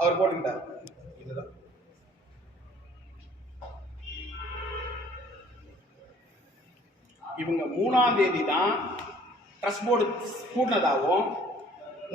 அவர் போட்டுக்கிட்டார். இதுதான் இவங்க 3ஆம் தேதி தான் ட்ரஸ்ட் போர்டு கூட்டினதாகவும்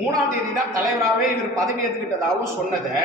3ஆம் தேதி தான் தலைவராகவே இவர் பதவி ஏற்றுக்கிட்டதாகவும் சொன்னதை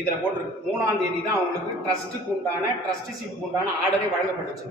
இதில் போட்டிருக்கு. 3ஆம் தேதி தான் அவங்களுக்கு ட்ரஸ்ட்டுக்கு உண்டான ட்ரஸ்டிஷிப் உண்டான ஆர்டரே வழங்கப்பட்டுச்சு.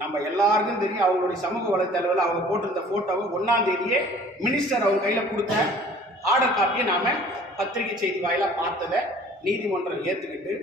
நம்ம எல்லாருக்கும் தெரியும், அவங்களுடைய சமூக வலைத்தளவில் அவங்க போட்டிருந்த ஃபோட்டோவை 1ஆம் தேதியே மினிஸ்டர் அவங்க கையில் கொடுத்த ஆர்டர் காப்பியை நாம் பத்திரிகை செய்தி வாயிலாக பார்த்ததை நீதிமன்றம் ஏற்றுக்கிட்டு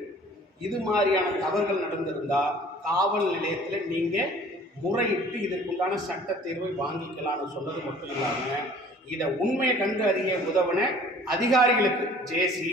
இது மாதிரியான தவறுகள் நடந்திருந்தால் காவல் நிலையத்தில் நீங்கள் முறையிட்டு இதற்குண்டான சட்ட தீர்வை வாங்கிக்கலாம்னு சொன்னது மட்டும் இல்லாமல் இதை உண்மையை கண்டு அறிய உதவின அதிகாரிகளுக்கு ஜேசி,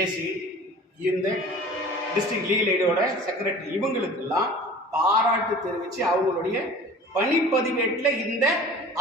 ஏசி, இந்த டிஸ்ட்ரிக்ட் லீகல் எய்டோட செக்ரட்டரி இவங்களுக்கெல்லாம் பாராட்டு தெரிவித்து அவங்களுடைய பணிப்பதிவேட்டில் இந்த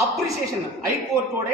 அப்ரிசியேஷன் ஹைகோர்ட்டோட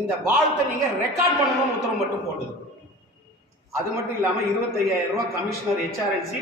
இந்த வாழ்த்தை நீங்கள் ரெக்கார்ட் பண்ணணும்னு உத்தரவு மட்டும் போடுது. அது மட்டும் இல்லாமல் 25,000 ரூபா கமிஷனர் HRNC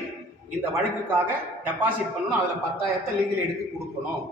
இந்த வழக்குக்காக டெபாசிட் பண்ணணும், அதில் 10,000 லீகல் எய்டுக்கு கொடுக்கணும்.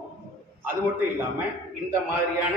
அது மட்டும் இல்லாமல் இந்த மாதிரியான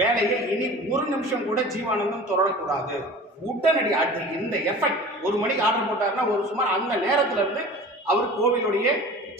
வேலையை இனி ஒரு நிமிஷம் கூட ஜீவானந்தம் தொடரக்கூடாது. உடனடி இந்த எஃபெக்ட் 1 மணிக்கு ஆர்டர் போட்டாருன்னா ஒரு சுமார் அந்த நேரத்துல இருந்து அவர் கோவிலுடைய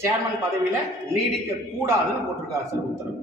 சேர்மன் பதவியில நீடிக்க கூடாதுன்னு போட்டிருக்காரு சார் உத்தரவு.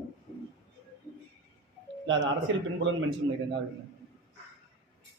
அரசியல் பின்புலம் மென்ஷன் பண்ணிருந்தாங்க.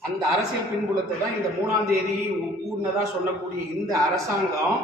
அந்த அரசியல் பின்புலத்தை தான் இந்த 3ஆம் தேதி கூடினதா சொல்லக்கூடிய இந்த அரசாங்கம்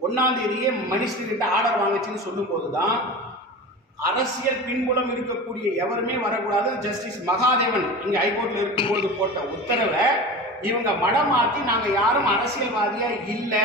1ஆம் தேதியே மினிஸ்டர் கிட்ட ஆர்டர் வாங்கிச்சுன்னு சொல்லும் போதுதான் அரசியல் பின்புலம் இருக்கக்கூடிய எவருமே வரக்கூடாது. ஜஸ்டிஸ் மகாதேவன் இங்க ஹைகோர்ட்ல இருக்கும்போது போட்ட உத்தரவை இவங்க மடமாற்றி நாங்க யாரும் அரசியல்வாதியா இல்ல,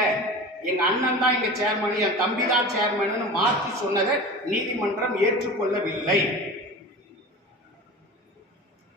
எங்க அண்ணன் தான் எங்க சேர்மன், என் தம்பி தான் சேர்மன் மாற்றி சொன்னதை நீதிமன்றம் ஏற்றுக்கொள்ளவில்லை.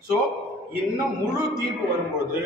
சோ இன்னும் முழு தீர்ப்பு வரும்போது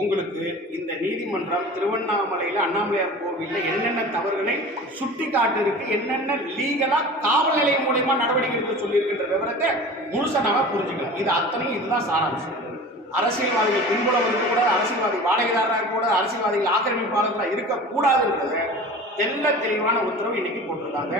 உங்களுக்கு இந்த நீதிமன்றம் திருவண்ணாமலையில் அண்ணாமலையார் கோவிலில் என்னென்ன தவறுகளை சுட்டி காட்டிருக்கு, என்னென்ன லீகலா காவல் நிலையம் மூலமா நடவடிக்கை எடுக்க சொல்லியிருக்கின்ற விவரத்தை முழுசா நாம புரிஞ்சுக்கலாம். இது அத்தனையும் இதுதான் சாராம்சம். அரசியல்வாதிகள் பின்புலம் இருக்கக்கூடாது, அரசியல்வாதி வாடகைதாரராக இருக்கக்கூடாது, அரசியல்வாதிகள் ஆக்கிரமிப்பாளர்களாக இருக்கக்கூடாதுன்றது தெல்ல தெளிவான உத்தரவு இன்னைக்கு போட்டிருக்காங்க.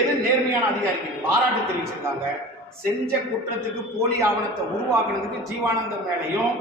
எது நேர்மையான அதிகாரிகள் பாராட்டு தெரிவிச்சிருக்காங்க. செஞ்ச குற்றத்துக்கு போலி ஆவணத்தை உருவாக்குனதுக்கு ஜீவானந்தம் மேலையும்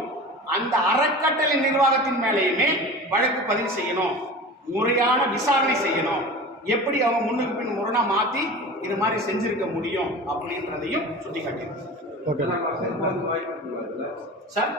அந்த அறக்கட்டளை நிர்வாகத்தின் மேலேயுமே வழக்கு பதிவு செய்யணும், முறையான விசாரணை செய்யணும். எப்படி அவங்க முன்னுக்கு பின் முரணா மாத்தி இது மாதிரி செஞ்சிருக்க முடியும் அப்படின்றதையும் சுட்டி காட்டியிருக்காங்க. சார்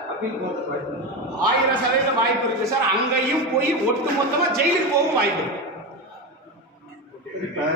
1000% வாய்ப்பு இருக்கு சார். அங்கேயும் போய் ஒட்டுமொத்தமா ஜெயிலுக்கு போகும் வாய்ப்பு இருக்கு.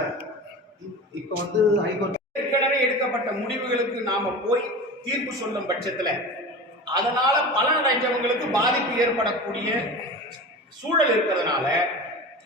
இப்ப வந்து ஏற்கனவே எடுக்கப்பட்ட முடிவுகளுக்கு நாம போய் தீர்ப்பு சொல்லும் பட்சத்துல அதனால பலனடைஞ்சவங்களுக்கு பாதிப்பு ஏற்படக்கூடிய சூழல் இருக்கிறதுனால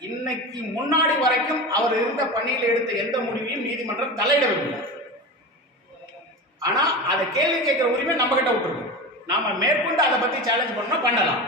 இன்னைக்கு முன்னாடி வரைக்கும் அவர் இருந்த பணியில் எடுத்த எந்த முடிவையும் நீதிமன்றம் தலையிடவில்லை. ஆனா அதை கேள்வி கேட்கிற உரிமை நம்ம கிட்ட விட்டுருக்கு. நாம மேற்கொண்டு அதை பத்தி சேலஞ்ச் பண்ணோம் பண்ணலாம்.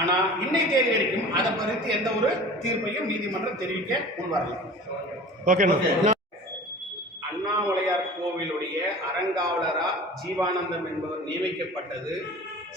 ஆனா இன்னை தேதி வரைக்கும் அதை குறித்து எந்த ஒரு தீர்ப்பையும் நீதிமன்றம் தெரிவிக்க முன்வரல. அண்ணாமலையார் கோவிலுடைய அறங்காவலரா ஜீவானந்தம் என்பவர் நியமிக்கப்பட்டது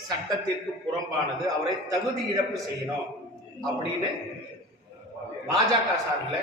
சட்டத்திற்கு புறம்பானது, அவரை தகுதி இழப்பு செய்யணும் அப்படின்னு பாஜக சார்பில்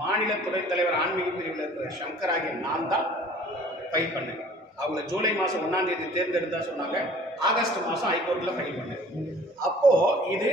மாநில துணைத் தலைவர் ஆன்மீக பிரிவில் இருக்கிற சங்கர் ஆகிய நான் தான் ஃபைல் பண்ணேன். அவங்க ஜூலை மாதம் 1ஆம் தேதி தேர்ந்தெடுத்தா சொன்னாங்க, ஆகஸ்ட் மாதம் ஹைகோர்ட்டில் ஃபைல் பண்ணேன். அப்போ இது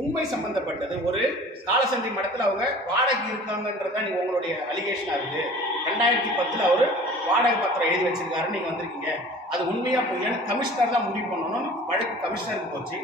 உண்மை சம்பந்தப்பட்டது. ஒரு காலசந்தி மடத்தில் அவங்க வாடகை இருக்காங்கன்றதான் நீங்க உங்களுடைய அலிகேஷனா இருக்கு. 2010 அவரு வாடகை பத்திரம் எழுதி வச்சிருக்காருன்னு நீங்க வந்திருக்கீங்க, அது உண்மையா போய் கமிஷனர் தான் முடிவு பண்ணணும்னு வழக்கு கமிஷனருக்கு போச்சு.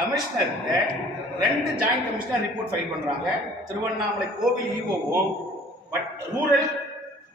கமிஷனருக்கு 2 ஜாயிண்ட் கமிஷனர் ரிப்போர்ட் ஃபைல் பண்றாங்க. திருவண்ணாமலை கோவில் ஈஓவும் ரூரல்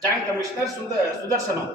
ஜாயிண்ட் கமிஷனர் சுதர்சனம்.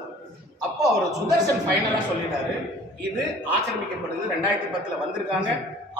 அப்போ அவர் சுதர்சன் ஃபைனலா சொல்லிட்டாரு, இது ஆக்கிரமிக்கப்படுது. 2010 வந்திருக்காங்க,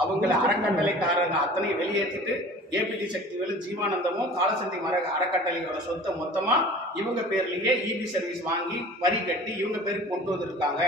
அவங்கள அறக்கட்டளைக்காரங்க அத்தனை வெளியேற்றிட்டு ஏபிடி சக்திவேலு ஜீவானந்தமும் காலசந்தி அறக்கட்டளையோட சொத்தை மொத்தமா இவங்க பேர்லயே இபி சர்வீஸ் வாங்கி வரி கட்டி இவங்க பேருக்கு கொண்டு வந்திருக்காங்க.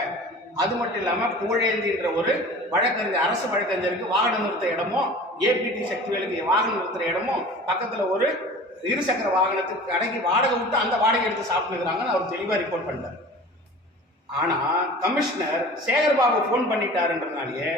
அது மட்டும் இல்லாம புகழேந்தின்ற ஒரு வழக்கறிஞர், அரசு வழக்கறிஞருக்கு வாகனம் நிறுத்த இடமும் ஏபிடி சக்திவேலுக்கு வாகனம் நிறுத்துற இடமும் பக்கத்துல ஒரு இருசக்கர வாகனத்துக்கு அடங்கி வாடகை விட்டு அந்த வாடகை எடுத்து சாப்பிட்டுக்கிறாங்கன்னு அவர் தெளிவா ரிப்போர்ட் பண்ணிட்டார். ஆனா கமிஷனர் சேகர்பாபு போன் பண்ணிட்டாருன்றதுனாலேயே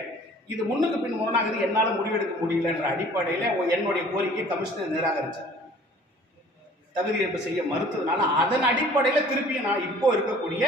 இது முன்னுக்கு பின் முரணாகுது, என்னால முடிவெடுக்க முடியலன்ற அடிப்படையில என்னுடைய கோரிக்கையை கமிஷனர் நிராகரிச்சார். தகுதி இழப்பு செய்ய மறுத்ததுனால அதன் அடிப்படையில திருப்பி நான் இப்போ இருக்கக்கூடிய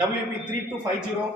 WP 3250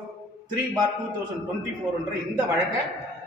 3/2024 இந்த வழக்கை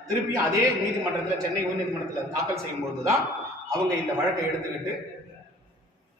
திருப்பியும் அதே நீதிமன்றத்தில், சென்னை உயர்நீதிமன்றத்தில் தாக்கல் செய்யும்போது தான் அவங்க இந்த வழக்கை எடுத்துக்கிட்டு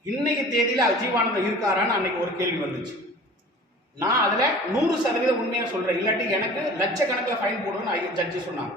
இன்னைக்கு தேதியில் ஜீவானந்தம் இருக்காரான்னு அன்னைக்கு ஒரு கேள்வி வந்துச்சு. நான் அதில் 100% உண்மையாக சொல்கிறேன், இல்லாட்டி எனக்கு லட்சக்கணக்கில் ஃபைன் போடுவேன்னு ஜட்ஜி சொன்னாங்க.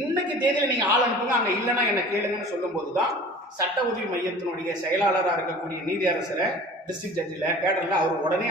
இன்னைக்கு தேதியில் நீங்கள் ஆள் அனுப்புங்க, அங்கே இல்லைன்னா என்னை கேளுங்கன்னு சொல்லும்போது தான் சட்ட உதவி மையத்தினுடைய செயலாளராக இருக்கக்கூடிய நீதியரசரை டிஸ்ட்ரிக்ட் ஜட்ஜில் கேடரில் அவர் உடனே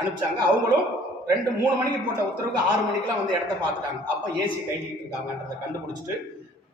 அனுப்பிச்சாங்க. அவங்களும் 2-3 மணிக்கு போட்ட உத்தரவுக்கு 6 மணிக்கெல்லாம் வந்து இடத்த பார்த்துட்டாங்க. அப்போ ஏசி கைட்டிட்டு இருக்காங்கன்றதை கண்டுபிடிச்சிட்டு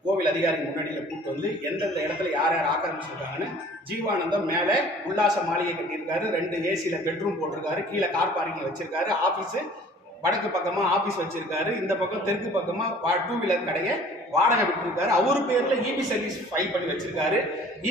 கோவில் அதிகாரி முன்னாடியில் கூப்பிட்டு வந்து எந்தெந்த இடத்துல யார் யார் ஆக்கிரமிச்சிருக்காங்கன்னு, ஜீவானந்தம் மேலே உல்லாச மாளிகை கட்டியிருக்காரு, 2 ஏசியில் பெட்ரூம் போட்டிருக்காரு, கீழே கார் பார்க்கிங் வச்சிருக்காரு, ஆஃபீஸு வடக்கு பக்கமாக ஆஃபீஸ் வச்சிருக்காரு, இந்த பக்கம் தெற்கு பக்கமாக 2 வீலர் கடையை வாடகை விட்டுருக்காரு, அவர் பேரில் இபி சர்வீஸ் ஃபைல் பண்ணி வச்சிருக்காரு.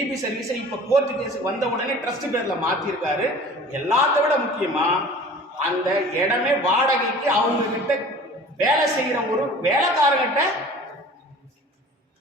இபி சர்வீஸை இப்போ கோர்ட்டு கேஸ் வந்த உடனே ட்ரஸ்ட் பேரில் மாற்றிருக்காரு. எல்லாத்த விட முக்கியமாக அந்த இடமே வாடகைக்கு அவங்க கிட்ட வேலை செய்கிற ஒரு வேலைக்காரங்கிட்ட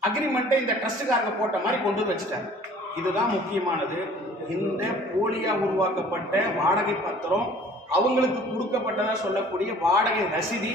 அக்ரிமெண்ட்டை இந்த ட்ரஸ்ட்டுக்காரங்க போட்ட மாதிரி கொண்டு வந்து வச்சுட்டாங்க. இதுதான் முக்கியமானது. இந்த போலியா உருவாக்கப்பட்ட வாடகை பத்திரம், அவங்களுக்கு கொடுக்கப்பட்டதா சொல்லக்கூடிய வாடகை ரசீதி,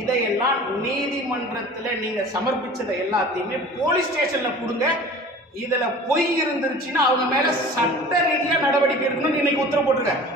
இதையெல்லாம் நீதிமன்றத்தில் நீங்க சமர்ப்பிச்சதை எல்லாத்தையுமே போலீஸ் ஸ்டேஷன்ல கொடுங்க. இதுல பொய் இருந்துருச்சுன்னா அவங்க மேல சட்ட ரீதியா நடவடிக்கை எடுக்கணும்னு இன்னைக்கு உத்தரவு போட்டிருக்காங்க.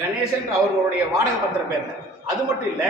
கணேசன் அவர்களுடைய வாடகை பத்திர பேர்ல. அது மட்டும் இல்ல,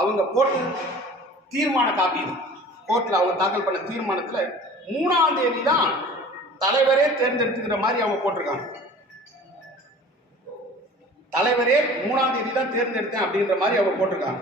அவங்க போட்டு தீர்மான காப்பி இது கோர்ட்ல அவங்க தாக்கல் பண்ண தீர்மானத்துல 3ஆம் தேதி தான் தலைவரே தேர்ந்தெடுத்துக்கிற மாதிரி அவங்க போட்டிருக்காங்க. தலைவரே 3ஆம் தேதி தான் தேர்ந்தெடுத்தேன் அப்படின்ற மாதிரி அவங்க போட்டிருக்காங்க.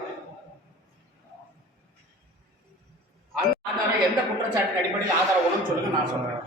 அந்த ஆதாரம் எந்த குற்றச்சாட்டின் அடிப்படையில் ஆதாரம் ஒன்றும் சொல்லுங்க, நான் சொல்றேன்.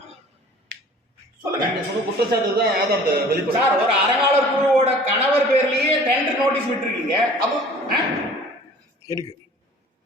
சொல்லுங்க. குற்றச்சாட்டு தான் ஆதாரத்தை வெளிப்படுத்த. சார், ஒரு அறங்காவலர் குழுவோட கணவர் பேர்லயே டெண்டர் நோட்டீஸ் விட்டுருக்கீங்க. அப்போ இருக்கு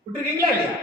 விட்டுருக்கீங்களா இல்லையா?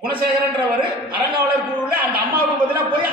குணசேகரன்றவர் அறங்காவலர் குழுவில் அந்த அம்மாவுக்கு பதிலாக போய்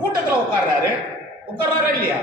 கூட்டத்தில் உட்கார்றாரா இல்லையா?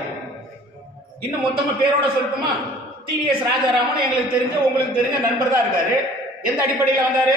இன்னும் மொத்தமா பேரோட சொல்லட்டுமா? டிவிஎஸ் ராஜாராமன் எங்களுக்கு தெரிஞ்ச, உங்களுக்கு தெரிஞ்ச நண்பர் தான் இருக்காரு. எந்த அடிப்படையில் வந்தாரு?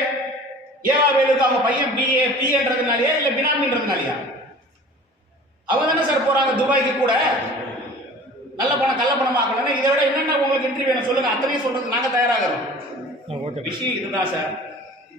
ஏவாவேலுக்கு அவங்க பையன் பிஏன்றதுனாலயா இல்ல பினாமின்றதுனாலயா? அவங்க தானே சார் போறாங்க துபாய்க்கு கூட. நல்ல பணம் கள்ள பணம் ஆகணும்னா இதை விட என்னென்ன உங்களுக்கு இன்டர்வியூ வேணும் சொல்லுங்க, அத்தனையும் சொல்றதுக்கு நாங்க தயாராகிறோம். விஷயம் இதுதான் சார்.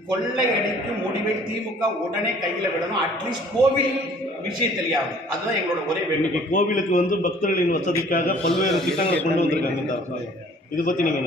கொள்ளையடிக்கு முடிவை திமுக உடனே கையில விடணும். அட்லீஸ்ட் கோவில் விஷயத்திலேயாவது. அதுதான் எங்களோட ஒரே வேண்டிய. கோவிலுக்கு வந்து பக்தர்களின் வசதிக்காக பல்வேறு திட்டங்கள் கொண்டு வந்திருக்காங்க. இது பத்தி நீங்க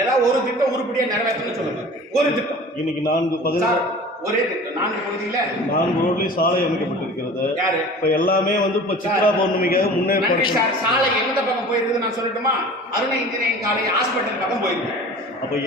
ஏதாவது ஒரு திட்டம் உருப்படியா நிறைவேற்றணும்னு சொல்லுங்க. ஒரு திட்டம் இன்னைக்கு 4 ஒரே திட்டம் 4 பகுதியில 4 ரோட்லயும் சாலை அமைக்கப்பட்டிருக்கிறது. யாரு இப்ப எல்லாமே வந்து இப்ப சித்ரா பௌர்ணமிக்காக முன்னேற்பாடு. சார், சாலை எந்த பக்கம் போயிருக்குது நான் சொல்லட்டுமா? அருணை இன்ஜினியரிங் காலேஜ் ஹாஸ்பிட்டல் பக்கம் போயிருக்கு.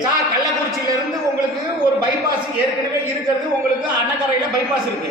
சார், கள்ளக்குறிச்சியில இருந்து உங்களுக்கு ஒரு பைபாஸ் ஏற்கனவே இருக்கிறது. உங்களுக்கு அன்னக்கரையில பைபாஸ் இருக்கு.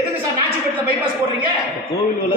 எதுக்கு சார் நாச்சிப்பேட்டில் பைபாஸ் போடுறீங்க?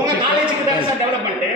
உங்க காலேஜுக்கு தானே சார் டெவலப்மெண்ட்.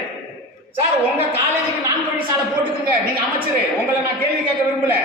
சார், உங்க காலேஜுக்கு 4 வழி சாலை போட்டுக்குங்க. நீங்க அமைச்சரு, உங்களை நான் கேள்வி கேட்க விரும்பல.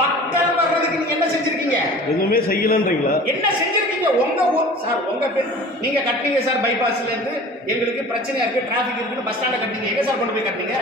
பக்தர் வர்றதுக்கு நீங்க என்ன செஞ்சிருக்கீங்க? எதுவுமே செய்யலன்றீங்களா? என்ன செஞ்சிருக்கீங்க? உங்க உங்க பேர் நீங்க கட்டினீங்க சார். பைபாஸ்ல இருந்து எங்களுக்கு பிரச்சனையா இருக்கு, டிராபிக் இருக்குன்னு பஸ் ஸ்டாண்ட கட்டினீங்க. எங்க சார் கொண்டு போய் கட்டினீங்க?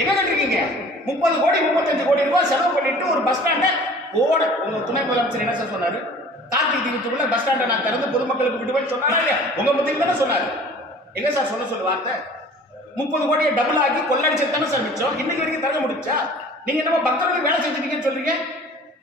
எங்க கட்டிருக்கீங்க? 30 கோடி 35 கோடி ரூபாய் செலவு பண்ணிட்டு ஒரு பஸ் ஸ்டாண்ட உங்க துணை முதலமைச்சர் என்ன சார் சொன்னாரு? கார்த்திகை தீபத்துக்குள்ள பஸ் ஸ்டாண்டை நான் திறந்து பொதுமக்களுக்கு விடுவேன் சொன்னாரா இல்லையா? உங்க பத்தி தானே சொன்னாரு. எங்க சார் சொல்ல வார்த்தை? 30 கோடியை டபுள் ஆக்கி கொள்ளடிச்சது தானே சார் மிச்சம். இன்னைக்கு வரைக்கும் திறக்க முடிச்சா? நீங்க என்னமோ பக்தர்களுக்கு வேலை செஞ்சுட்டீங்கன்னு சொல்றீங்க.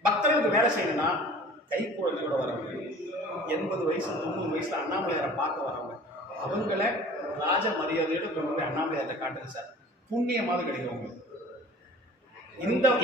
பக்தர்களுக்கு வேலை செய்யணும்னா கை குழந்தையோட வரவங்க, 80 வயசு 90 வயசுல அண்ணாமலையாரை பார்க்க வரவங்க, அவங்கள ராஜ மரியாதையோட கொண்டு போய் அண்ணாமலையாரை காட்டுங்க சார். புண்ணியமாவது கிடைக்கும் உங்களுக்கு.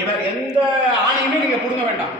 இவர் எந்த ஆணையுமே நீங்க புடுங்க வேண்டாம்.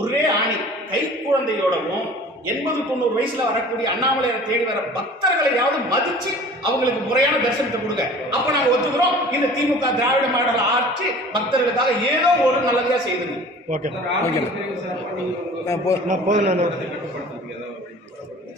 ஒரே ஆணை கை குழந்தையோடவும் 80-90 வயசுல வரக்கூடிய அண்ணாமலையாரை தேடி வர பக்தர்களையாவது மதிச்சு அவங்களுக்கு முறையான தரிசனத்தை கொடுங்க. அப்ப நாங்க ஒத்துக்கிறோம். இந்த திமுக திராவிட மாடல் ஆட்சி பக்தர்களுக்காக ஏதோ ஒரு நல்லதா செய்துங்க.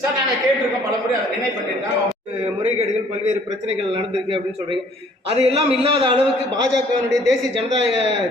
சார், நாங்க கேட்டிருக்கோம் பலமுறை, அதை நினைவு பண்ணிருக்கோம். முறைகேடுகள் பல்வேறு பிரச்சனைகள் நடந்திருக்கு அப்படின்னு சொல்றீங்க. அது எல்லாம் இல்லாத அளவுக்கு பாஜகவினுடைய தேசிய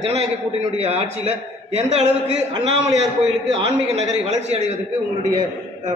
ஜனநாயக கூட்டணியுடைய ஆட்சியில எந்த அளவுக்கு அண்ணாமலையார் கோயிலுக்கு ஆன்மீக நகரை வளர்ச்சி அடைவதற்கு உங்களுடைய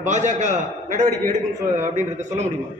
பாஜக நடவடிக்கை எடுக்கும் அப்படின்றத சொல்ல முடியுமா?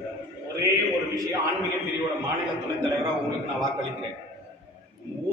ஒரே ஒரு விஷயம், ஆன்மீக பிரிவோட மாநில துணைத் தலைவராக உங்களுக்கு நான் வாக்களிக்கிறேன்.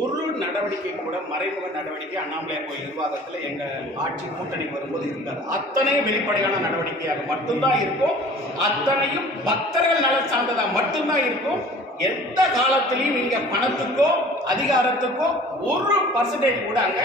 ஒரு நடவடிக்கை கூட மறைமுக நடவடிக்கை அண்ணாமலையார் கோயில் நிர்வாகத்தில் எங்க ஆட்சி கூட்டணி வரும்போது இருக்காது. அத்தனையும் வெளிப்படையான நடவடிக்கையாக மட்டும்தான் இருக்கும். அத்தனையும் பக்தர்கள் நலன் சார்ந்ததாக மட்டும்தான் இருக்கும். எந்த காலத்திலையும் இங்க பணத்துக்கோ அதிகாரத்துக்கோ 1% கூட அங்க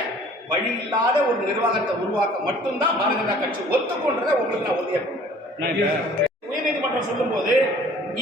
வழி இல்லாத ஒரு நிர்வாகத்தை உருவாக்க மட்டும்தான் பாரதிய ஜனதா கட்சி ஒத்துக்கொண்டதை உங்களுக்கு நான் உறுதியாக உயர்நீதிமன்றம் சொல்லும் போது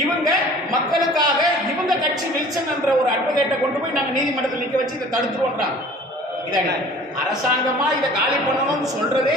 இவங்க மக்களுக்காக இவங்க கட்சி வில்சன் என்ற ஒரு அட்வொகேட்டை கொண்டு போய் நாங்க நீதிமன்றத்தில் நிக்க வச்சு இதை தடுத்துருவோன்றாங்க. இதை அரசாங்கமா இதை காலி பண்ணணும்னு சொல்றதே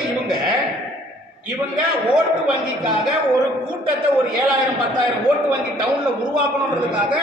இவங்க ஓட்டு வங்கிக்காக ஒரு கூட்டத்தை ஒரு 7000 10,000 ஓட்டு வங்கி டவுன்ல உருவாக்கணும்ன்றதுக்காக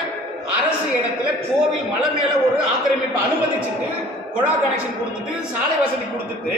அரசு இடத்துல கோவில் மலை மேல ஒரு ஆக்கிரமிப்பு அனுமதிச்சுட்டு குழா கனெக்ஷன் கொடுத்துட்டு சாலை வசதி கொடுத்துட்டு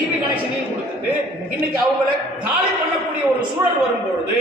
ஈவி கனெக்ஷனையும் கொடுத்துட்டு இன்னைக்கு அவங்கள காலி பண்ணக்கூடிய ஒரு சூழல் வரும்பொழுது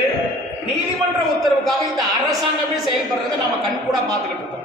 நீதிமன்ற உத்தரவுக்காக இந்த அரசாங்கமே செயல்படுறதை நம்ம கண்கூடா பார்த்துக்கிட்டு இருக்கோம்.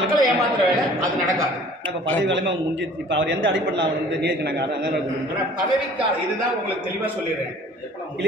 மக்களை ஏமாத்துற வேலை அது நடக்காது. இப்போ பதவி காலமே முடிஞ்சு இப்போ அவர் எந்த அடிப்படையில் அவர் வந்து நியமிக்கிறாங்க? பதவிக்கால இதுதான் உங்களுக்கு தெளிவா சொல்லிடுறேன்.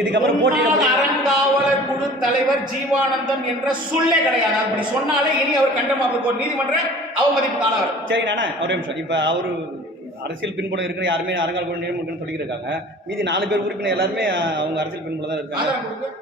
இதுக்கப்புறம் அறங்காவலர் குழு தலைவர் ஜீவானந்தம் என்ற சொல்லே கிடையாது. அப்படி சொன்னாலே இனி அவர் கண்டமாக்கு ஒரு நீதிமன்ற அவமதிப்பு காலம். சரி நானே ஒரே நிமிஷம். இப்போ அவரு அரசியல் பின்புலம் இருக்கிற யாருமே அறங்காவலர் குழு நியமிக்கணும்னு சொல்லியிருக்காங்க. மீதி 4 பேர் உறுப்பினர் எல்லாருமே அவங்க அரசியல் பின்புலம் தான் இருக்காங்க.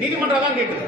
நீதிமன்றம் தான் கேட்குது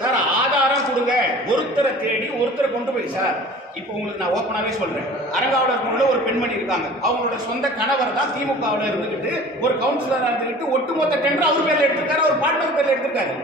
சார், ஆதாரம் கொடுங்க. ஒருத்தரை தேடி ஒருத்தரை கொண்டு போய் சார், இப்போ உங்களுக்கு நான் ஓப்பனாவே சொல்றேன், அறங்காவலர் குழுல ஒரு பெண்மணி இருக்காங்க. அவங்களோட சொந்த கணவர் தான் திமுகவில் இருந்துகிட்டு ஒரு கவுன்சிலரா இருந்துகிட்டு ஒட்டுமொத்த டெண்டர் அவர் பேர்ல எடுத்திருக்காரு, அவர் பார்ட்னர் பேர்ல எடுத்திருக்காரு.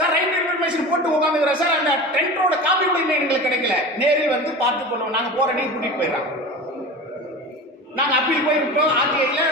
சார் ரைட் இன்ஃபர்மேஷன் போட்டு உட்காந்துக்கிற சார், அந்த டெண்டரோட காப்பி கூட இன்னும் எங்களுக்கு கிடைக்கல. நேரில் வந்து பார்த்து கொள்வோம், நாங்க போற நீ கூட்டிட்டு போயிடறோம். நாங்க அப்பீல் போயிருக்கோம், ஆர்டிஐல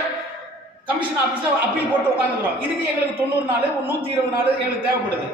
கமிஷன் ஆபீஸ்ல அப்பீல் போட்டு உட்காந்துக்கிறோம். இதுக்கு எங்களுக்கு 90 நாள் 120 நாள் எங்களுக்கு தேவைப்படுது.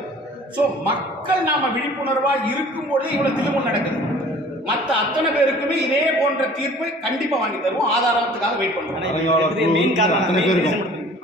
சோ மக்கள் நாம விழிப்புணர்வா இருக்கும்போது இவ்வளவு திருமணம் நடக்குது. மற்ற அத்தனை பேருக்குமே இதே போன்ற தீர்ப்பை கண்டிப்பா வாங்கி தருவோம். ஆதாரத்துக்காக வெயிட் பண்றோம்.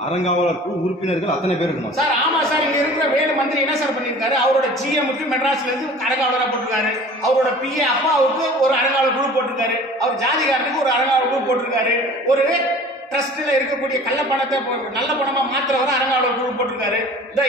அறங்காவலர் குழு உறுப்பினர்கள் அத்தனை பேர் இருக்கணும் சார். ஆமா சார், இங்க இருக்கிற வேலு மந்திரி என்ன சார் பண்ணிருக்காரு, அவரோட ஜிஎம்க்கு மெட்ராஸ்ல இருந்து அறங்காவலரா போட்டிருக்காரு. அவரோட பிஏ அப்பாவுக்கு ஒரு அறங்காவலர் குழு போட்டிருக்காரு. அவர் ஜாதிகாரனுக்கு ஒரு அறங்காவலர் குழு போட்டிருக்காரு. ஒரு ட்ரஸ்ட்ல இருக்கக்கூடிய கள்ள பணத்தை நல்ல பணமா மாத்திரவரை அறங்காவலர் குழு போட்டிருக்காரு.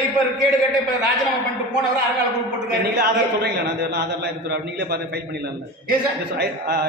இப்ப கேடு கேட்டு இப்ப ராஜினாமா பண்ணிட்டு போனவரை அறங்காவலர் குழு போட்டிருக்காரு. நீங்களே ஆதார் சொல்றீங்களா? ஆதார்லாம் எடுத்து நீங்களே பாருங்க, ஃபைல் பண்ணிடலாம்.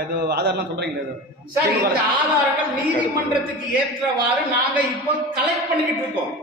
இது ஆதார்லாம் சொல்றீங்களா? சார், இந்த ஆதாரங்கள் நீதிமன்றத்துக்கு ஏற்றவாறு நாங்க இப்போ கலெக்ட் பண்ணிக்கிட்டு இருக்கோம்.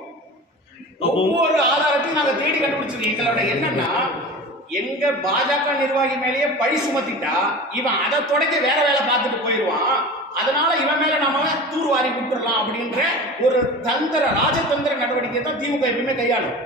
ஒவ்வொரு ஆதாரத்தையும் நாங்க தேடி கண்டுபிடிச்சிருக்கோம். எங்களோட என்னன்னா, எங்க பாஜக நிர்வாகி மேலேயே பழி சுமத்திட்டா இவன் அதை தொடங்கி வேற வேலை பார்த்துட்டு போயிடுவான். அதனால இவன் மேல நாம தூர்வாரி விட்டுறலாம் அப்படின்ற ஒரு ராஜதந்திர நடவடிக்கை தான் திமுக எப்பவுமே கையாளும்.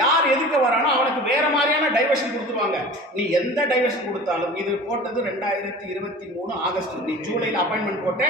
யார் எதிர்க்க வரானோ அவனுக்கு வேற மாதிரியான டைவர்ஷன் கொடுத்துருவாங்க. நீ எந்த டைவர்ஷன் கொடுத்தாலும், இது போட்டது 2023 ஆகஸ்ட். நீ ஜூலைல அப்பாயின்மெண்ட் போட்ட,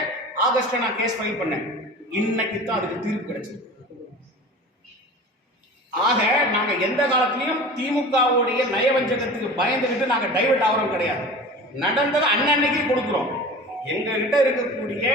ஆகஸ்ட்ல நான் கேஸ் ஃபைல் பண்ணேன். இன்னைக்கு தான் அதுக்கு தீர்ப்பு கிடைச்சது. ஆக நாங்க எந்த காலத்திலையும் திமுகவுடைய நயவஞ்சகத்துக்கு பயந்துகிட்டு நாங்க டைவர்ட் ஆகிறோம் கிடையாது. நடந்ததை அன்னன்னைக்கு கொடுக்கிறோம். எங்க கிட்ட இருக்கக்கூடிய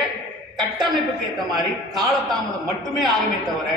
கட்டமைப்புக்கு ஏற்ற மாதிரி காலதாமதம் மட்டுமே ஆகுமே தவிர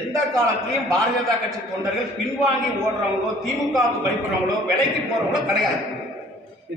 எந்த காலத்திலையும் பாரதிய ஜனதா கட்சி தொண்டர்கள் பின்வாங்கி ஓடுறவங்களோ திமுகவுக்கு பயப்படுறவங்களோ விலைக்கு போறவங்களோ கிடையாது.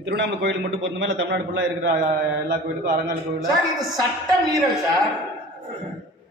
திருவண்ணாமலை கோயில் மட்டும் பொறுத்த மேல தமிழ்நாடு ஃபுல்லா இருக்கிற எல்லா கோயிலுக்கும் அறங்காவலர் கோயில் சார், இது சட்ட மீறல் சார்.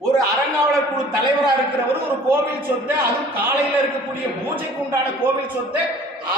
ஒரு அறங்காவலர் குழு தலைவரா இருக்கிறவர் ஒரு கோவில் சொத்தை, அதுவும் காலையில இருக்கக்கூடிய பூஜைக்கு உண்டான கோவில் சொத்தை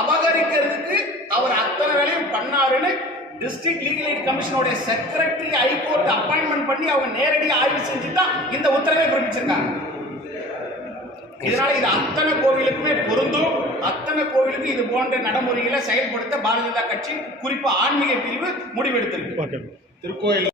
அபகரிக்கிறதுக்கு அவர் அத்தனை வேலையும் பண்ணாருன்னு டிஸ்ட்ரிக்ட் லீகல் எய்ட் கமிஷனோட செக்ரட்டரி ஹைகோர்ட் அப்பாயின்மெண்ட் பண்ணி அவங்க நேரடியாக ஆய்வு செஞ்சு தான் இந்த உத்தரவை பிறப்பிச்சிருக்காங்க. இதனால இது அத்தனை கோவிலுக்குமே பொருந்தும். அத்தனை கோவிலுக்கு இது போன்ற நடைமுறைகளை செயல்படுத்த பாரதிய ஜனதா கட்சி குறிப்பா ஆன்மீக பிரிவு முடிவெடுத்திருக்கு. திருக்கோயில்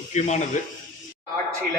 முக்கியமானது. ஆட்சியில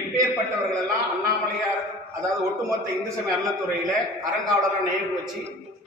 எப்பேற்பட்டவர்கள் எல்லாம் அண்ணாமலையார், அதாவது ஒட்டுமொத்த இந்து சமய அறநிலைத்துறையில அறங்காவலரை நியமித்து வச்சு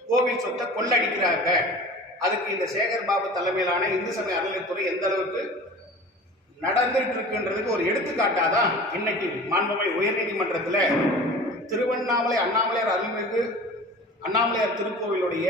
கோவில் சொத்தை கொள்ளடிக்கிறாங்க. அதுக்கு இந்த சேகர் பாபு தலைமையிலான இந்து சமய அறநிலைத்துறை எந்த அளவுக்கு நடந்துட்டு இருக்குன்றதுக்கு ஒரு எடுத்துக்காட்டாதான் இன்னைக்கு மாண்புமிகு உயர்நீதிமன்றத்தில் திருவண்ணாமலை அண்ணாமலையார் அருள்மிகு அண்ணாமலையார் திருக்கோவிலுடைய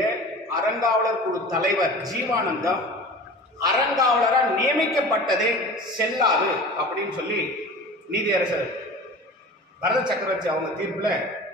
அறங்காவலர் குழு தலைவர் ஜீவானந்தம் அறங்காவலரா நியமிக்கப்பட்டதே செல்லாது அப்படின்னு சொல்லி நீதியரசர் பரத சக்கரவர்த்தி அவங்க தீர்ப்புல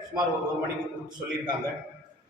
சுமார் ஒரு மணிக்கு சொல்லியிருக்காங்க.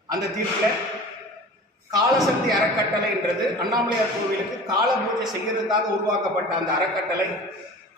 அந்த தீர்ப்புல காலசக்தி அறக்கட்டளைன்றது அண்ணாமலையார் கோவிலுக்கு கால பூஜை செய்யறதுக்காக உருவாக்கப்பட்ட அந்த அறக்கட்டளை.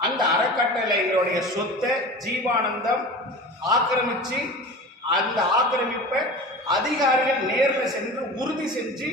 அந்த அறக்கட்டளைகளுடைய சொத்தை ஜீவானந்தம் ஆக்கிரமிச்சு, அந்த ஆக்கிரமிப்பை அதிகாரிகள் நேரில் சென்று உறுதி செஞ்சு,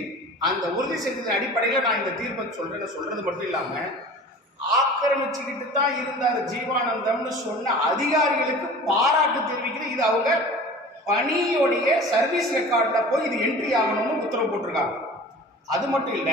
அந்த உறுதி செஞ்சதன் அடிப்படையில் நான் இந்த தீர்ப்பை சொல்றது மட்டும் இல்லாம ஆக்கிரமிச்சுக்கிட்டு தான் இருந்தார் ஜீவானந்தம்னு சொன்ன அதிகாரிகளுக்கு பாராட்டு தெரிவிக்கிறது. இது அவங்க பணியோடைய சர்வீஸ் ரெக்கார்ட்ல போய் இது என்ட்ரி ஆகணும்னு உத்தரவு போட்டிருக்காங்க. அது மட்டும் இல்ல,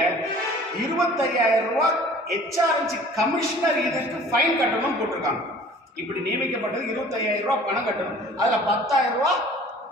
25,000 ரூபாய் HRMC கமிஷனர் இதுக்கு ஃபைன் கட்டணும் போட்டிருக்காங்க. இப்படி நியமிக்கப்பட்டது 25,000 ரூபாய் பணம் கட்டணும். அதுல 10,000 ரூபாய்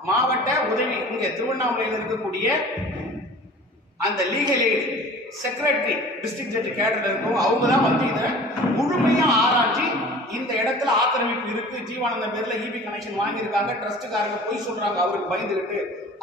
மாவட்ட உதவி இங்க திருவண்ணாமலையில் இருக்கக்கூடிய அந்த legal aid secretary district judge கேடர்ல இருக்கும். அவங்க தான் வந்து இதை முழுமையா ஆராய்ச்சி இந்த இடத்துல ஆக்கிரமிப்பு இருக்கு, ஜீவானந்தம் பேர்ல இபி கனெக்ஷன் வாங்கியிருக்காங்க, ட்ரஸ்ட்டுக்காரங்க போய் சொல்றாங்க அவருக்கு பயந்துகிட்டு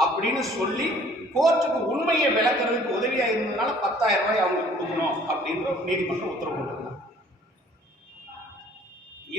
அப்படின்னு சொல்லி கோர்ட்டுக்கு உண்மையை விளக்குறதுக்கு உதவியா இருந்ததுனால 10,000 ரூபாய் அவங்களுக்கு கொடுக்கணும் அப்படின்ற நீதிமன்றம் உத்தரவு போட்டிருக்காங்க.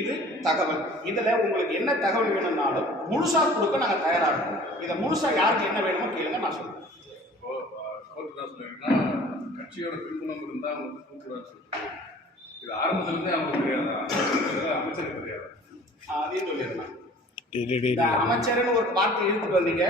இது தகவல். இதுல உங்களுக்கு என்ன தகவல் வேணும்னாலும் முழுசா கொடுக்க நாங்க தயாரா இருக்கோம். இதை முழுசா யாருக்கு என்ன வேணுமோ கேளுங்க, நான் சொல்றேன். கட்சியோட பின்புலம் இருந்தா அவங்க கூப்பிடாது சொல்லிட்டு இது ஆரம்பத்திலிருந்தே அவங்க தெரியாதா, அமைச்சருக்கு தெரியாதா? அதையும் சொல்லிடுறேன். அமைச்சர்னு ஒரு வார்த்தை இழுத்துட்டு வந்தீங்க,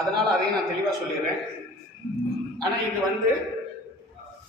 அதனால அதையும் நான் தெளிவா சொல்லிடுறேன். ஆனா இது வந்து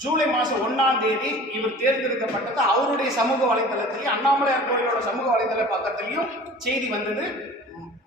ஜூலை மாதம் 1ஆம் தேதி இவர் தேர்ந்தெடுக்கப்பட்டது அவருடைய சமூக வலைதளத்திலையும் அண்ணாமலையார் கோயிலோட சமூக வலைதள பக்கத்திலையும் செய்தி வந்தது.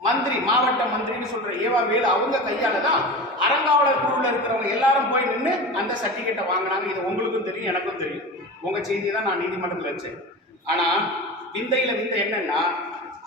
மந்திரி, மாவட்ட மந்திரின்னு சொல்ற ஏவா வேலு அவங்க கையால தான் அறங்காவலர் குழுவில் இருக்கிறவங்க எல்லாரும் போய் நின்று அந்த சர்டிபிகேட்டை வாங்கினாங்க. இது உங்களுக்கும் தெரியும், எனக்கும் தெரியும். உங்க செய்தி தான் நான் நீதிமன்றத்தில் வச்சேன். ஆனா விந்தையில விந்தை என்னன்னா,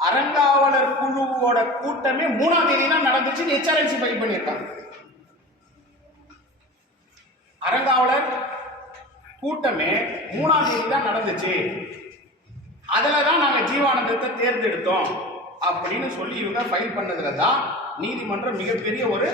அறங்காவலர் குழுவோட கூட்டமே 3ஆம் தேதி தான் நடந்துச்சு. HRMC ஃபைல் பண்ணியிருக்காங்க. அறங்காவலர் கூட்டமே 3ஆம் தேதி தான் நடந்துச்சு. அதில் தான் நாங்கள் ஜீவானந்தத்தை தேர்ந்தெடுத்தோம் அப்படின்னு சொல்லி இவங்க ஃபைல் பண்ணதுல தான் நீதிமன்றம் மிகப்பெரிய ஒரு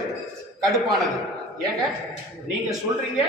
கடுப்பானது. ஏங்க நீங்க சொல்றீங்க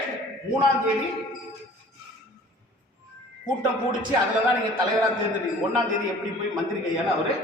3ஆம் தேதி கூட்டம் கூடிச்சு, அதில் தான் நீங்க தலைவராக தேர்ந்தெடுத்தீங்க. 1ஆம் தேதி எப்படி போய் மந்திரி கையால் அவரு,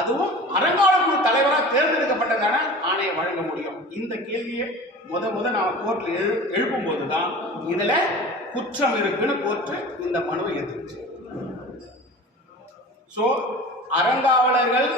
அதுவும் அறங்காவலர் குழு தலைவராக தேர்ந்தெடுக்கப்பட்டதான ஆணையை வழங்க முடியும்? இந்த கேள்வியை முத நான் கோர்ட்ல எழுப்பும் போதுதான் இதுல குற்றம் இருக்குன்னு கோர்ட்டு இந்த மனுவை ஏற்றுச்சு. சோ அறங்காவலர்கள்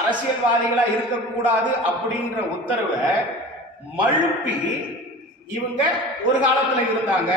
அரசியல்வாதிகளா இருக்கக்கூடாது அப்படின்ற உத்தரவை மழுப்பி இவங்க ஒரு காலத்துல இருந்தாங்க,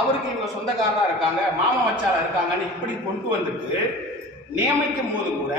அவருக்கு இவங்க சொந்தக்காரரா இருக்காங்க, மாமா மச்சாரா இருக்காங்கன்னு இப்படி கொண்டு வந்துட்டு நியமிக்கும் போது கூட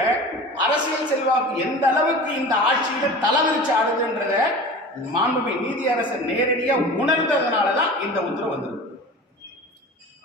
அரசியல் செல்வாக்கு எந்த அளவுக்கு இந்த ஆட்சியில தலைவிரிச்சு ஆடுதுன்றத மாண்புமிகு நீதியரசர் நேரடியா உணர்ந்ததுனாலதான் இந்த உத்தரவு வந்தது.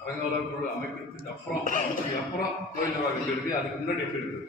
அறங்காவலர் குழு அமைக்கிறதுக்கு அப்புறம் கோயில் நிர்வாகம் இருக்கு, அதுக்கு முன்னாடி எப்படி இருக்குது?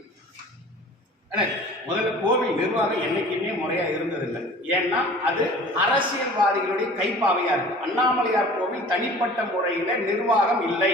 முதல்ல கோவில் நிர்வாகம் என்னைக்குமே முறையா இருந்ததில்லை. ஏன்னா அது அரசியல்வாதிகளுடைய கைப்பாவையா இருக்கு. அண்ணாமலையார் கோவில் தனிப்பட்ட முறையில நிர்வாகம் இல்லை.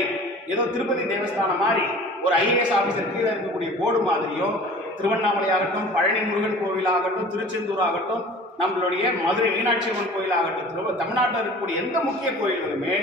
ஏதோ திருப்பதி தேவஸ்தானம் மாதிரி ஒரு IAS ஆபீசர் கீழே இருக்கக்கூடிய போர்டு மாதிரியோ, திருவண்ணாமலை ஆகட்டும், பழனி முருகன் கோவில் ஆகட்டும், திருச்செந்தூர் ஆகட்டும், நம்மளுடைய மதுரை மீனாட்சி அம்மன் கோயில் ஆகட்டும், தமிழ்நாட்டில் இருக்கக்கூடிய எந்த முக்கிய கோயில்களுமே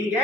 இங்க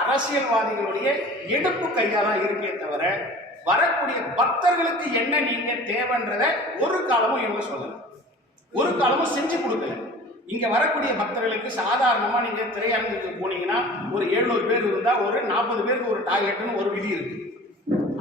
அரசியல்வாதிகளுடைய எடுப்பு கையா தான் இருக்கே தவிர வரக்கூடிய பக்தர்களுக்கு என்ன நீங்க தேவைன்றத ஒரு காலமும் இவங்க சொல்லல, ஒரு காலமும் செஞ்சு கொடுக்கல. இங்க வரக்கூடிய பக்தர்களுக்கு சாதாரணமா நீங்க திரையரங்குக்கு போனீங்கன்னா ஒரு 700 பேர் இருந்தா ஒரு 40 பேருக்கு ஒரு டாய்லெட்னு ஒரு விதி இருக்கு.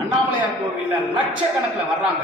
அண்ணாமலையார் கோவில்ல லட்சக்கணக்கில் வர்றாங்க.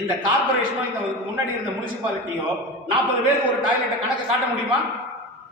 எந்த கார்பரேஷனோ இந்த முன்னாடி இருந்த முனிசிபாலிட்டியோ 40 பேருக்கு ஒரு டாய்லெட்டை கணக்கு காட்ட முடியுமா?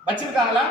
வச்சிருக்காங்களா?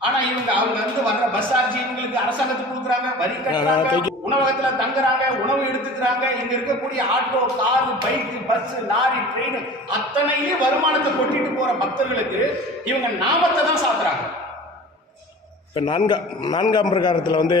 ஆனா அவங்க வந்து வர்ற பஸ் சார்ஜ் இவங்களுக்கு அரசாங்கத்துக்கு கொடுக்குறாங்க, வரி கட்டுறாங்க, உணவகத்துல தங்குறாங்க, உணவு எடுத்துக்கிறாங்க. இங்க இருக்கக்கூடிய auto, car, bike, bus, lorry, train அத்தனையிலே வருமானத்தை கொட்டிட்டு போற பக்தர்களுக்கு இவங்க நாமத்தை தான் சாத்துறாங்க. இப்போ நான்காம் பிரகாரத்தில் வந்து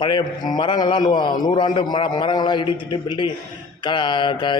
பழைய மரங்கள்லாம் 100 ஆண்டு மரங்கள்லாம் இடித்துட்டு பில்டிங்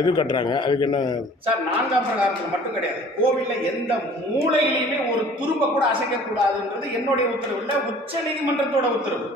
இது கட்டுறாங்க. அதுக்கு என்ன சார்? 4ஆம் பிரகாரத்தில் மட்டும் கிடையாது, கோவில்ல எந்த மூலையிலையுமே ஒரு துரும்ப கூட அசைக்கக்கூடாதுன்றது என்னுடைய உத்தரவு இல்லை, உச்ச நீதிமன்றத்தோட உத்தரவு.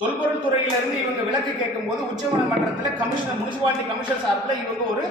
தொல்பொருள் துறையில இருந்து இவங்க விலக்கு கேட்கும் போது உச்சநீதிமன்றத்தில் கமிஷனர், முனிசிபாலிட்டி கமிஷனர் சார்பில் இவங்க ஒரு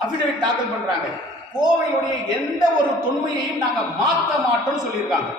அபிடவிட் தாக்கல் பண்றாங்க. கோவிலுடைய எந்த ஒரு தொன்மையையும் நாங்க மாற்ற மாட்டோம்னு சொல்லியிருக்காங்க.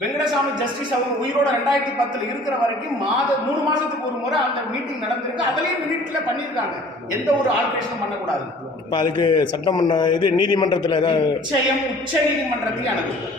வெங்கடசாமி ஜஸ்டிஸ் அவங்க உயிரோட 2010 இருக்கிற வரைக்கும் 3 மாசத்துக்கு ஒரு முறை அந்த மீட்டிங் நடந்திருக்கு. அதுலயும் மினிட்ல பண்ணியிருக்காங்க, எந்த ஒரு ஆல்ட்ரேஷனும் பண்ணக்கூடாது. இப்போ அதுக்கு சட்டமன்ற இது நீதிமன்றத்தில் ஏதாவது உச்ச நீதிமன்றத்தையும் அனுப்புது.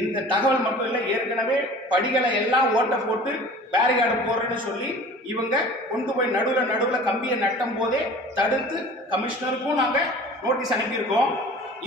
இந்த தகவல் மட்டும் இல்லை, ஏற்கனவே படிகளை எல்லாம் ஓட்ட போட்டு பேரிகார்டு போடுறேன்னு சொல்லி இவங்க கொண்டு போய் நடுவில் கம்பியை நட்டும் போதே தடுத்து கமிஷனருக்கும் நாங்க நோட்டீஸ் அனுப்பியிருக்கோம்,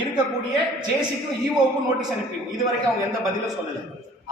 இருக்கக்கூடிய ஜேசிக்கும் ஈஓவுக்கும் நோட்டீஸ் அனுப்பி இதுவரைக்கும் அவங்க எந்த பதிலும் சொல்லலை.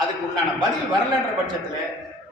அதுக்கு உண்டான பதில் வரலன்ற பட்சத்தில்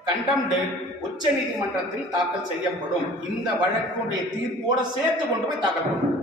கண்டம்டு உச்ச நீதிமன்றத்தில் தாக்கல் செய்யப்படும். இந்த வழக்குடைய தீர்ப்போட சேர்த்து கொண்டு போய் தாக்கல் பண்ணும்.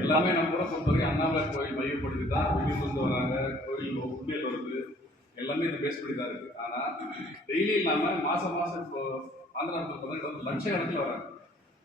எல்லாமே நம்ம கூட பொறுத்தவரைக்கும் அண்ணாமலை கோயில் மையப்படுத்தி தான் வெளியிலிருந்து வராங்க, கோயில் உண்டியல் வருது, எல்லாமே இது பேஸ் பண்ணி தான் இருக்கு. ஆனால் டெய்லி இல்லாமல் மாதம் இப்போ ஆந்திராவில் பார்த்தீங்கன்னா லட்சக்கணக்கில் வராங்க.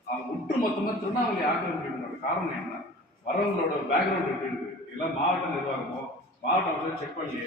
அவங்க ஒட்டு மொத்தமாக திருவண்ணாமலை ஆக்கிரமிப்பு காரணம் என்ன? வரவங்களோட பேக்ரவுண்ட் எப்படி இருக்கு? இதெல்லாம் மாவட்ட நிர்வாகமோ மாவட்டம் செக் பண்ணி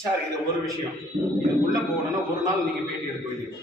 சார், இது ஒரு விஷயம். இதுக்குள்ளே போகணுன்னா ஒரு நாள் நீங்கள் பேட்டி எடுக்க வேண்டியது.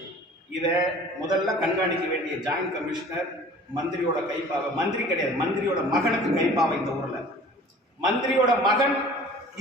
இதை முதல்ல கண்காணிக்க வேண்டிய ஜாயிண்ட் கமிஷனர் மந்திரியோட கைப்பாக, மந்திரி கிடையாது, மந்திரியோட மகனுக்கு கைப்பாவை இந்த ஊரில். மந்திரியோட மகன்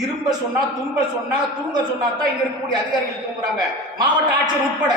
இரும்ப சொன்னா, தும்ப சொன்னா, தூங்க சொன்னா தான் இங்க இருக்கக்கூடிய அதிகாரிகள் தூங்குறாங்க, மாவட்ட ஆட்சியர் உட்பட.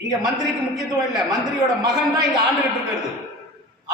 இங்க மந்திரிக்கு முக்கியத்துவம் இல்லை, மந்திரியோட மகன் தான் இங்க ஆண்டுகிட்டு இருக்கிறது.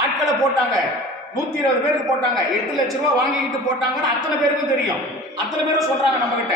ஆட்களை போட்டாங்க, 120 பேருக்கு போட்டாங்க, 8 லட்சம் ரூபாய் வாங்கிக்கிட்டு போட்டாங்கன்னு அத்தனை பேருக்கும் தெரியும். அத்தனை பேரும் சொல்றாங்க நம்ம கிட்ட.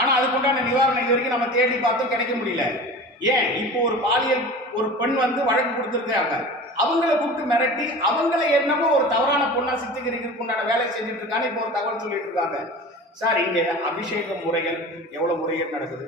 ஆனா அதுக்குண்டான நிவாரணம் இது வரைக்கும் நம்ம தேடி பார்த்தும் கிடைக்க முடியல. ஏன்? இப்போ ஒரு பாலியல் ஒரு பெண் வந்து வழக்கு கொடுத்துருக்காங்க, அவங்களை கூப்பிட்டு மிரட்டி அவங்களை என்னமோ ஒரு தவறான பொண்ணா சித்திகரிக்கிறதுக்கு உண்டான வேலை செஞ்சுட்டு இருக்காங்க. இப்போ ஒரு தகவல் சொல்லிட்டு இருக்காங்க. சார், இங்க அபிஷேக முறைகள் எவ்வளவு முறைகள் நடக்குது?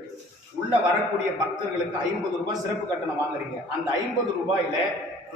உள்ள வரக்கூடிய பக்தர்களுக்கு 50 ரூபாய் சிறப்பு கட்டணம் வாங்குறீங்க. அந்த 50 ரூபாயில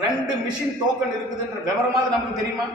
2 மிஷின் டோக்கன் இருக்குதுன்ற விவரமாவது நமக்கு தெரியுமா?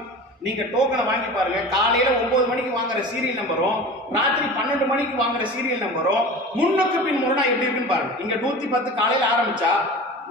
நீங்க டோக்கனை வாங்கி பாருங்க. காலையில 9 மணிக்கு வாங்குற சீரியல் நம்பரும் ராத்திரி 12 மணிக்கு வாங்குற சீரியல் நம்பரும் முன்னுக்கு பின் முரணா எப்படி இருக்குன்னு பாருங்க. இங்க 110 காலையில ஆரம்பிச்சா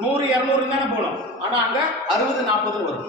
100 200 தானே போகணும். ஆனா அங்க 60 40 வரும்.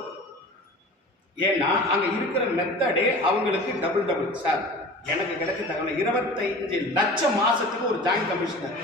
ஏன்னா அங்க இருக்கிற மெத்தடே அவங்களுக்கு டபுள். சார், எனக்கு கிடைச்ச தகவல் 25 லட்சம் மாசத்துக்கு ஒரு ஜாயிண்ட் கமிஷனர்.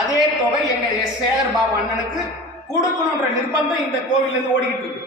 அதே தொகை எங்க சேகர் பாபு அண்ணனுக்கு கொடுக்கணும்ன்ற நிர்பந்தம் இந்த கோவில்ல இருந்து ஓடிக்கிட்டு இருக்கு.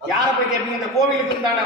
யாரை போய் கேட்பீங்க? இந்த கோவிலுக்கு தானே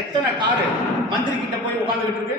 எத்தனை காரு மந்திரி கிட்ட போய் உட்கார்ந்துகிட்டு இருக்கு.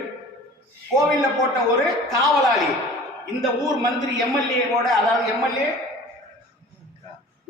கோவில்ல போட்ட ஒரு காவலாளி இந்த ஊர் மந்திரி எம்எல்ஏவோட, அதாவது எம்எல்ஏ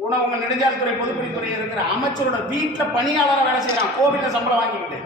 உணவு நெடுஞ்சாலைத்துறை பொதுப்பணித்துறை இருக்கிற அமைச்சரோட வீட்டுல பணியாளராக வேலை செய்யறான், கோவில்ல சம்பளம் வாங்கிக்கிட்டு.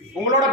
உங்களோட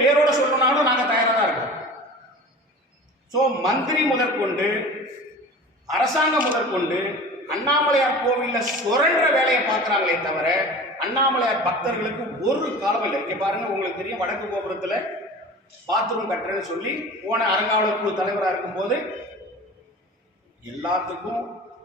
பேரோட சொல்லணும்னாலும் நாங்க தயாரா தான் இருக்கோம். சோ மந்திரி முதற்கொண்டு அரசாங்கம் முதற்கொண்டு அண்ணாமலையார் கோவில்ல சுரண்ட வேலையை பார்க்கிறாங்களே தவிர அண்ணாமலையார் பக்தர்களுக்கு ஒரு காலம் இல்லை. இங்க பாருங்க, உங்களுக்கு தெரியும், வடக்கு கோபுரத்துல பாத்ரூம் கட்டுறேன்னு சொல்லி போன அறங்காவலர் குழு தலைவராக இருக்கும்போது எல்லாத்துக்கும்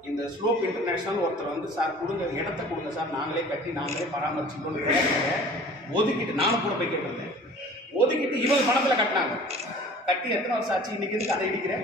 இந்த ஸ்லோப் இன்டர்நேஷனல் ஒருத்தர் வந்து, சார் கொடுங்க, இடத்த கொடுங்க சார், நாங்களே கட்டி நாங்களே பராமரிச்சுக்கணும் ஒதுக்கிட்டு, நானும் கூட போய் கேட்டிருந்தேன். ஒதுக்கிட்டு இவங்க பணத்துல கட்டினாங்க. கட்டி எத்தனை வருஷம் ஆச்சு? இன்னைக்கு எதுக்கு அதை இடிக்கிறேன்?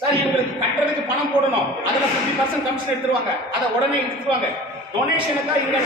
சார், இவங்களுக்கு கட்டுறதுக்கு பணம் போடணும், அதுல 50% கமிஷன் எடுத்துருவாங்க, அதை உடனே எடுத்துருவாங்க. டொனேஷனுக்கா இவங்க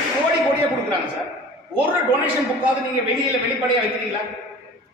கோடியா கொடுக்குறாங்க. சார், ஒரு டொனேஷன் புக்காவது நீங்க வெளிப்படையா வைக்கிறீங்களா?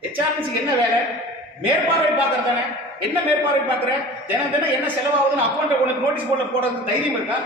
ஹெச்ஆர்என்சிக்கு என்ன வேலை? மேற்பார்வை பார்க்கறது தானே. என்ன மேற்பார்வை பார்க்குற? தினம் என்ன செலவாகுதுன்னு அக்கௌண்ட்டை உனக்கு நோட்டீஸ் போர்டில் போடுறதுக்கு தைரியம் இருக்கா?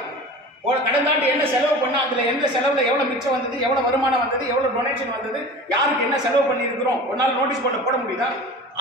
கடந்த ஆண்டு என்ன செலவு பண்ணா, அதுல எந்த செலவுல எவ்வளவு மிச்சம் வந்தது, எவ்வளவு வருமானம் வந்தது, எவ்வளவு டொனேஷன் வந்தது, யாருக்கு என்ன செலவு பண்ணியிருக்கிறோம், ஒரு நாள் நோட்டீஸ் போர்டில் போட முடியுதா?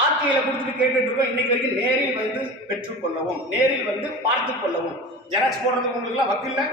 ஆர்டிஐல கொடுத்துட்டு கேட்டுட்டு இருக்கோம். இன்னைக்கு வரைக்கும் நேரில் வந்து பெற்றுக்கொள்ளவும், நேரில் வந்து பார்த்துக் கொள்ளவும், ஜெராக்ஸ் போடுறதுக்கு உங்களுக்குலாம் வக்கில்ல.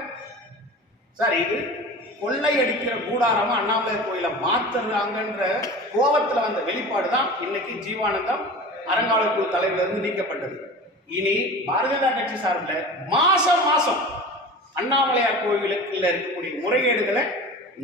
சார், இது கொள்ளையடிக்கிற கூடாரமா அண்ணாமலை கோயிலை மாத்துறாங்கன்ற கோபத்துல வந்த வெளிப்பாடு தான் இன்னைக்கு ஜீவானந்தம் அறங்காவலர் குழு தலைவர்ல இருந்து நீக்கப்பட்டது. இனி பாரதிய ஜனதா கட்சி சார்பில் மாசம் அண்ணாமலையார் கோவிலுக்கு இருக்கக்கூடிய முறைகேடுகளை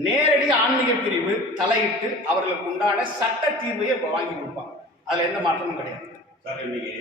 நேரடி ஆன்மீக பிரிவு தலையிட்டு அவர்களுக்கு உண்டான சட்ட தீர்வையை வாங்கி கொடுப்பாங்க. அதுல எந்த மாற்றமும் கிடையாது. சார், இன்னைக்கு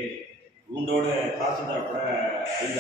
உங்களோட தாசில்தார் கூட 5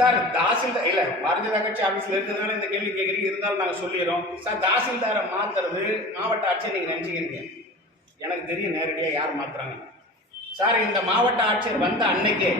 சார், தாசில்தார் இல்ல, பாரதிய ஜனதா கட்சி ஆபீஸ்ல இருக்கிறதுனால இந்த கேள்வி கேட்கறீங்க. இருந்தாலும் நாங்க சொல்லிடுறோம். சார், தாசில்தாரை மாத்துறது மாவட்ட ஆட்சியர் நீங்க நினைச்சுக்கிறீங்க. எனக்கு தெரியும் நேரடியா யார் மாத்துறாங்க. சார், இந்த மாவட்ட ஆட்சியர் வந்த அன்னைக்கே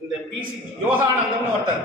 இந்த பிசி யோகானந்தம்னு ஒருத்தர்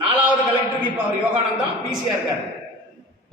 4வது கலெக்டருக்கு இப்ப அவர் யோகானந்தம் பிசியா இருக்காரு.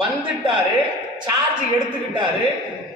வந்துட்டாரு, சார்ஜ் எடுத்துக்கிட்டாரு,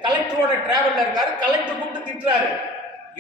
கலெக்டரோட டிராவல்ல இருக்காரு. கலெக்டர் கூப்பிட்டு திட்டுறாரு,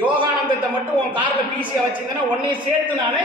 யோகானந்தத்தை மட்டும் உன் கார்ல பிசியா வச்சிருந்தேன்னா உன்னையும் சேர்த்து நானு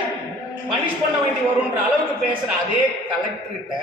பனிஷ் பண்ண வேண்டி வரும்ன்ற அளவுக்கு பேசுற அதே கலெக்டர்கிட்ட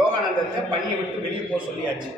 யோகானந்தத்தை பணியை விட்டு வெளியே போக சொல்லியாச்சு.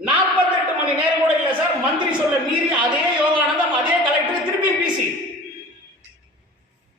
48 மணி நேரம் கூட இல்ல சார், மந்திரி சொல்ல மீறி அதே யோகானந்தம் அதே கலெக்டருக்கு திருப்பி பிசி.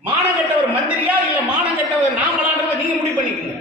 மானம் கெட்டவர் மந்திரியா இல்ல மானம் கெட்டவர் நாமளான்றத நீங்க முடிவு பண்ணிக்கோங்க.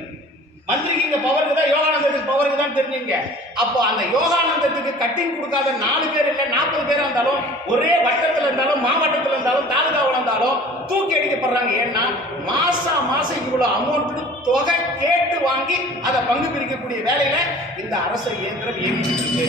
மந்திரிக்கு இங்க பவருக்கு தான், யோகானந்தத்துக்கு பவருக்கு தான் என்னன்னு தெரிஞ்சுங்க. அப்போ அந்த யோகானந்தத்துக்கு கட்டிங் கொடுக்காத 4 பேர் இல்ல 40 பேர் இருந்தாலும், ஒரே வட்டத்துல இருந்தாலும், மாவட்டத்துல இருந்தாலும், தாலுகாவில் இருந்தாலும் தூக்கி அடிக்கப்படுறாங்க. ஏன்னா மாசம் இவ்வளவு அமௌண்ட் தொகை கேட்டு வாங்கி அதை பங்கு பிரிக்கக்கூடிய வேலையில இந்த அரசு இயந்திரம் இயங்கிட்டு இருக்கு.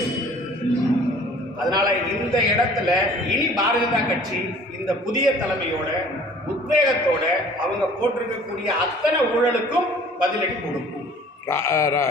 அதனால இந்த இடத்துல இனி பாரதிய ஜனதா கட்சி இந்த புதிய தலைமையோட உத்வேகத்தோட அவங்க போட்டிருக்கக்கூடிய அத்தனை ஊழலுக்கும் பதிலடி கொடுக்கும்.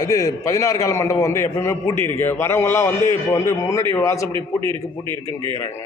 இது 16 கால மண்டபம் வந்து எப்பவுமே பூட்டி இருக்கு. வரவங்கெல்லாம் வந்து இப்போ வந்து முன்னாடி வாசப்படி பூட்டி இருக்குன்னு கேட்குறாங்க.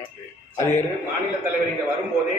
அது மாநில தலைவர் இங்க வரும்போதே,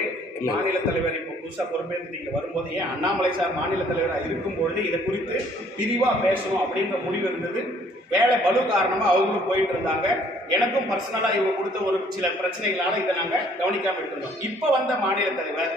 மாநில தலைவர் இப்போ புதுசா பொறுப்பேற்று இங்க வரும்போது, ஏன் அண்ணாமலை சார் மாநில தலைவராக இருக்கும்பொழுது இதை குறித்து விரிவா பேசணும் அப்படின்ற முடிவு இருந்தது. வேலை பலு காரணமா அவங்களும் போயிட்டு இருந்தாங்க. எனக்கும் பர்சனலா இவங்க கொடுத்த ஒரு சில பிரச்சனைகளால இதை நாங்க கவனிக்காம இருந்தோம். இப்ப வந்த மாநில தலைவர்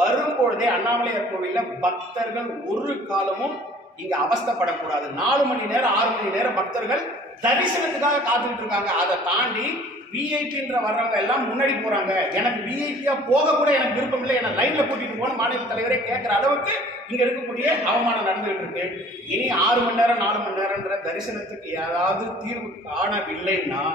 வரும்பொழுதே அண்ணாமலையார் கோவில்ல பக்தர்கள் ஒரு காலமும் இங்க அவஸ்தைப்படக்கூடாது. 4 மணி நேரம் 6 மணி நேரம் பக்தர்கள் தரிசனத்துக்காக காத்துக்கிட்டு இருக்காங்க. அதை தாண்டி விஐபின்ற வர்றவங்க எல்லாம் முன்னாடி போறாங்க. எனக்கு விஐபியா போக கூட எனக்கு விருப்பம் இல்லை, என்ன லைன்ல கூட்டிட்டு போன மாநில தலைவரே கேட்கிற அளவுக்கு இங்க இருக்கக்கூடிய அவமானம் நடந்துகிட்டு இருக்கு. இனி 6 மணி நேரம் 4 மணி நேரம்ன்ற தரிசனத்துக்கு ஏதாவது தீர்வு காணவில்லைன்னா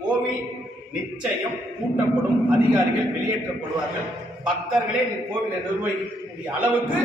கோவில் நிச்சயம் கூட்டப்படும், அதிகாரிகள் வெளியேற்றப்படுவார்கள். பக்தர்களே கோவிலை நிர்வகிக்கக்கூடிய அளவுக்கு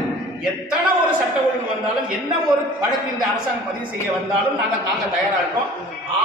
எத்தனை ஒரு சட்ட ஒழுங்கு வந்தாலும், என்ன ஒரு வழக்கு இந்த அரசாங்கம் பதிவு செய்ய வந்தாலும் நாங்க தயாரா இருக்கோம்.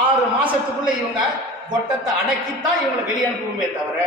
6 மாசத்துக்குள்ள இவங்க கொட்டத்தை அடக்கித்தான் இவங்களை வெளியனுப்புவோமே தவிர,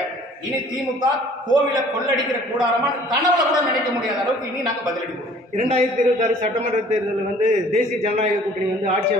இனி திமுக கோவிலை கொள்ளடிக்கிற கூடாரமா கனவுல கூட நினைக்க முடியாத அளவுக்கு இனி நாங்க பதிலடி கொடுப்போம். 2026 சட்டமன்ற தேர்தலில் வந்து தேசிய ஜனநாயக கூட்டணி வந்து ஆட்சி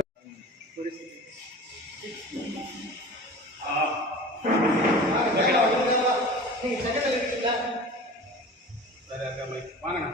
வாங்கண்ணா.